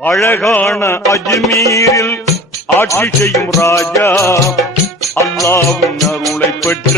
அழகான அஜ்மீரில் ஆட்சி செய்யும் ராஜா அல்லாஹ்வின் அருளை பெற்ற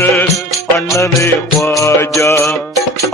அண்ணலே ख्वाजा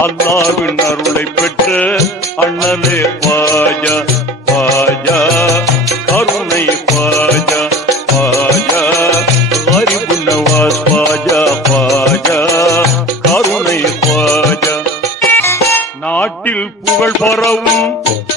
அல்லாஹ்வின் அருளை பெற்ற அண்ணலே ख्वाजा ख्वाजा கருணை ख्वाजा ख्वाजा गरीब नवाज ख्वाजा ख्वाजा கருணை ख्वाजा நாட்டில் புகழ் பரவும்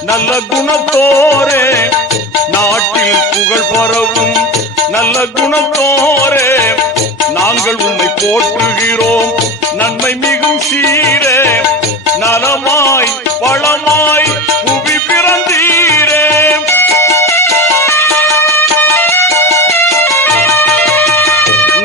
நல்ல குணத்தோரே நாட்டில் புகழ் பரவும் நல்ல குணத்தோரே நாங்கள் உம்மை போற்றுகிறோம் நன்மை மிகும் சீரே நலமாய் வளமாய் புவி பிறந்தீரே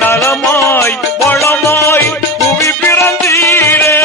நலமாய் வளமாய் புவி பிறந்தீரே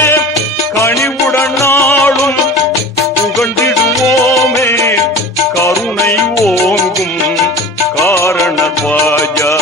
கனிவுடன் நாளும் புகழ்ந்திடுவோமே கருணை ஓங்கும் காரண ख्वाजा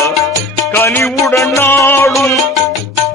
கனிவுடன் நாளும்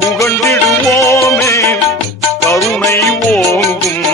புகழ்ந்திடுவோமே கருணை ஓங்கும்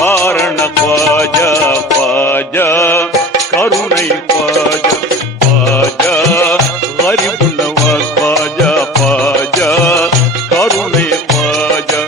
காரண ख्वाजा ख्वाजा கருணை ख्वाजा ख्वाजा गरीब नवाज ख्वाजा ख्वाजा கருணை ख्वाजा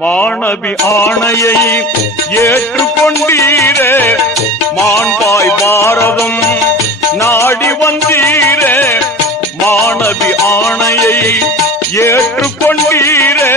மாணவி ஆணையை ஏற்றுக்கொண்டீரே மாண்பாய் பாரதம் நாடி வந்தீரே மாணவி ஆணையை ஏற்றுக்கொண்டீரே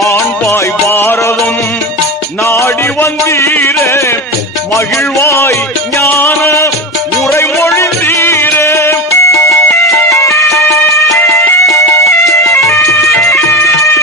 மாண்பாய் பாரதம் நாடி வந்தீரே மகிழ்வாய் ஞான உரை மொழிந்தீரே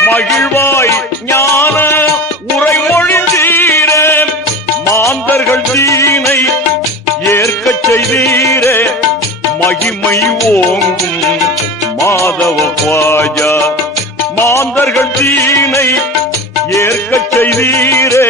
மகிழ்வாய் ஞான உரை மொழிந்தீரே மாந்தர்கள் தீனை ஏற்கச் செய்தீரே மகிமை ஓங்கும் மாதவ ख्वाजा மாந்தர்கள் தீனை ஏற்கச் செய்தீரே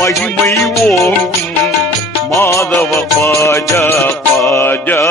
மகிமை ஓங்கும் மாதவ ख्वाजा ख्वाजा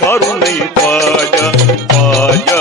கருணை ख्वाजा ख्वाजा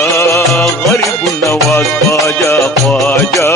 गरीब नवाज ख्वाजा ख्वाजा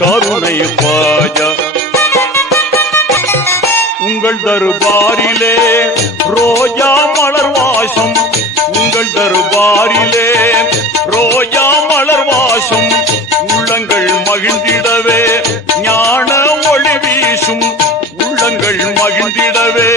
கருணை ख्वाजा உங்கள் தர்பாரிலே ரோஜா மலர் வாசம் உங்கள் தர்பாரிலே ரோஜா மலர் வாசம் உள்ளங்கள் மகிழ்ந்திடவே ஞான ஒளி வீசும் உள்ளங்கள் மகிழ்ந்திடவே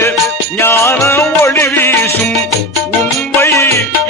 ஞான ஒளி வீசும் உண்மை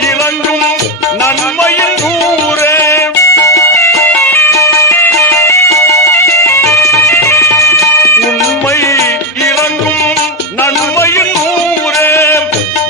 இலங்கும் நன்மையின் ஊரே உண்மை இலங்கும் நன்மையின் ஊரே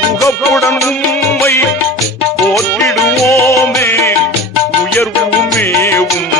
முகப்புடன் உண்மை போற்றிடுவோமே உயர்வுமேவும்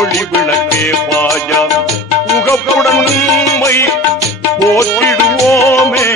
ஒளி விளக்கே ख्वाजा முகப்புடன் உண்மை போற்றிடுவோமே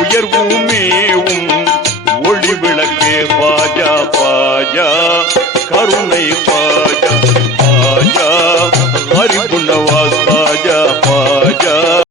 உயர்வுமேவும் ஒளி விளக்கே ख्वाजा ख्वाजा கருணை